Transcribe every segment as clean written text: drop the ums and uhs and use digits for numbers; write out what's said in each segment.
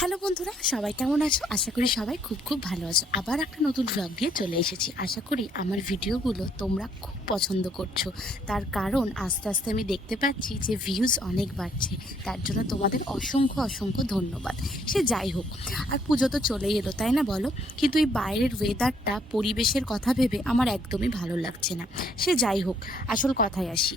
Hello বন্ধুরা, সবাই কেমন আছো? আশা করি সবাই খুব খুব ভালো আছো। আবার একটা নতুন ব্লগ দিয়ে চলে এসেছি। আশা করি আমার ভিডিওগুলো তোমরা খুব পছন্দ করছো। তার কারণ আস্তে আস্তে আমি দেখতে পাচ্ছি যে ভিউজ অনেক বাড়ছে। তার জন্য তোমাদের অসংখ্য অসংখ্য ধন্যবাদ। সে যাই হোক, আর পুজো তো চলেই এলো, তাই না বলো? কিন্তু এই বাইরের ওয়েদারটা, পরিবেশের কথা ভেবে আমার একদমই ভালো লাগছে না। সে যাই হোক, আসল কথায় আসি।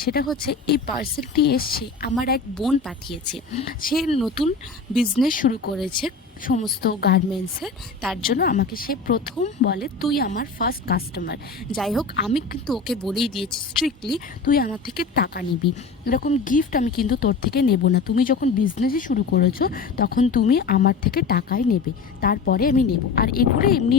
সেটা হচ্ছে এই পার্সেলটি এসছে আমার এক বোন পাঠিয়েছে। সে নতুন বিজনেস শুরু করেছে সমস্ত গার্মেন্টসের। তার জন্য আমাকে সে প্রথম বলে, তুই আমার ফার্স্ট কাস্টমার। যাই হোক, আমি কিন্তু ওকে বলেই দিয়েছি স্ট্রিক্টলি, তুই আমার থেকে টাকা নিবি, এরকম গিফট আমি কিন্তু তোর থেকে নেব না। তুমি যখন বিজনেসই শুরু করেছো তখন তুমি আমার থেকে টাকাই নেবে, তারপরে আমি নেব। আর এগুলো এমনি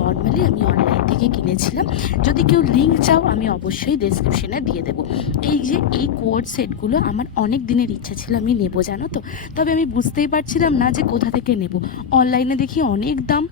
নর্মালি আমি অনলাইন থেকে কিনেছিলাম। যদি কেউ লিঙ্ক চাও আমি অবশ্যই ডেসক্রিপশনে দিয়ে দেবো। এই কোড সেটগুলো আমার অনেক দিনের ইচ্ছা ছিল আমি নেব, জানো তো। তবে আমি বুঝতেই পারছিলাম না যে কোথা থেকে নেব। অনলাইনে দেখি অনেক দাম,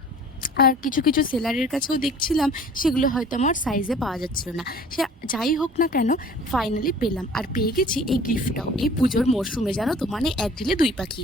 আর কিছু কিছু সেলারের কাছেও দেখছিলাম সেগুলো হয়তো আমার সাইজে পাওয়া যাচ্ছিল না। সে যাই হোক না কেন, ফাইনালি পেলাম, আর পেয়ে গেছি এই গিফটটাও এই পুজোর মরশুমে, জানো তো, মানে এক ঢিলে দুই পাখি।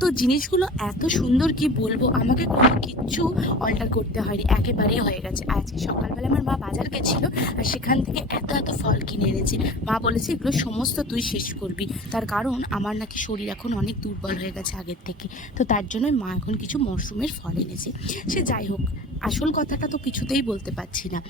তো জিনিসগুলো এত সুন্দর কি বলবো, আমাকে কোনো কিচ্ছু অল্টার করতে হয়নি, একেবারেই হয়ে গেছে। আজকে সকালবেলা আমার মা বাজার গেছিলো, আর সেখান থেকে এত এত ফল কিনে এনেছে। মা বলেছে এগুলো সমস্ত তুই শেষ করবি, তার কারণ আমার নাকি শরীর এখন অনেক দুর্বল হয়ে গেছে আগের থেকে। তো তার জন্যই মা এখন কিছু মরশুমের ফল এনেছে। সে যাই হোক, আসল কথাটা তো কিছুতেই বলতে পারছি না।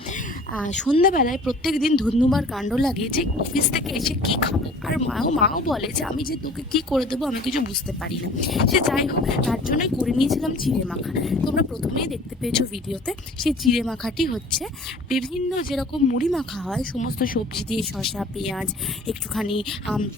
সন্ধ্যাবেলায় প্রত্যেক দিন ধুন্ধুমার কাণ্ড লাগে যে অফিস থেকে এসে কি খাবো, আর মাও বলে যে আমি যে তোকে কি করে দেবো আমি কিছু বুঝতে পারি না। সে যাই হোক, তার জন্যই করে নিয়েছিলাম চিড়ে মাখা। তোমরা প্রথমেই দেখতে পেয়েছো ভিডিওতে। সেই চিড়ে মাখাটি হচ্ছে বিভিন্ন যেরকম মুড়ি মাখা হয় সমস্ত সবজি দিয়ে, শসা, পেঁয়াজ, একটুখানি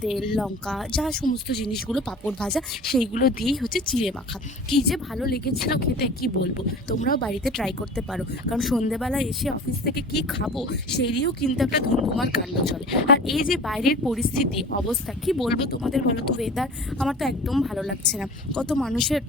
তেল, লঙ্কা, যা সমস্ত জিনিসগুলো, পাঁপড় ভাজা, সেইগুলো দিয়েই হচ্ছে চিড়ে মাখা। কী যে ভালো লেগেছিল খেতে, কি বলবো। তোমরাও বাড়িতে ট্রাই করতে পারো, কারণ সন্ধেবেলা এসে অফিস থেকে কি খাবো সেইটিও কিন্তু একটা ধুমধুমার কাণ্ড চলে। আর এই যে বাইরের পরিস্থিতি, অবস্থা কি বলবো তোমাদের, বলো তো। ওয়েদার আমার তো একদম ভালো লাগছে না। কত মানুষের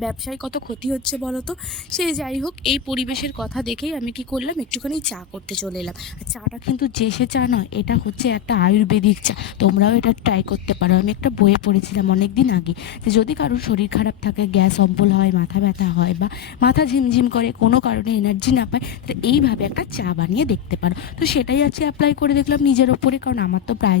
ব্যবসায় কত ক্ষতি হচ্ছে বলো তো। সে যাই হোক, এই পরিবেশের কথা দেখেই আমি কি করলাম, একটুখানি চা করতে চলে এলাম। আর চাটা কিন্তু যে সে চা নয়, এটা হচ্ছে একটা আয়ুর্বেদিক চা। তোমরাও এটা ট্রাই করতে পারো। আমি একটা বইয়ে পড়েছিলাম অনেক দিন আগে, যে যদি কারোর শরীর খারাপ থাকে, গ্যাস অম্বল হয়, মাথা ব্যথা হয়, বা মাথা ঝিমঝিম করে, কোনো কারণে এনার্জি না পায়, তাহলে এইভাবে একটা চা বানিয়ে দেখতে পারো। তো সেটাই আছে, অ্যাপ্লাই করে দেখলাম নিজের ওপরে। কারণ আমার তো প্রায়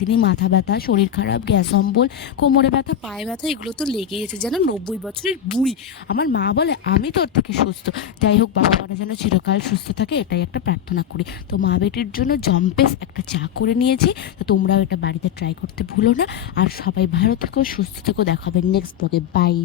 দিনই মাথা ব্যথা, শরীর খারাপ, গ্যাস অম্বল, কোমরে ব্যথা, পায়ে ব্যথা, এগুলো তো লেগেই আছে, যেন 90 বছরের বুড়ি। আমার মা বলে আমি তোর থেকে সুস্থ। যাই হোক, বাবা মারা যেন চিরকাল সুস্থ থাকে, এটাই একটা প্রার্থনা করি। তো মা বেটির জন্য জম্পেস একটা চা করে নিয়েছি। তো তোমরাও এটা বাড়িতে ট্রাই করতে ভুলো না। আর সবাই ভালো থেকো, সুস্থ থেকো। দেখাবে নেক্সট ব্লগে। বাই।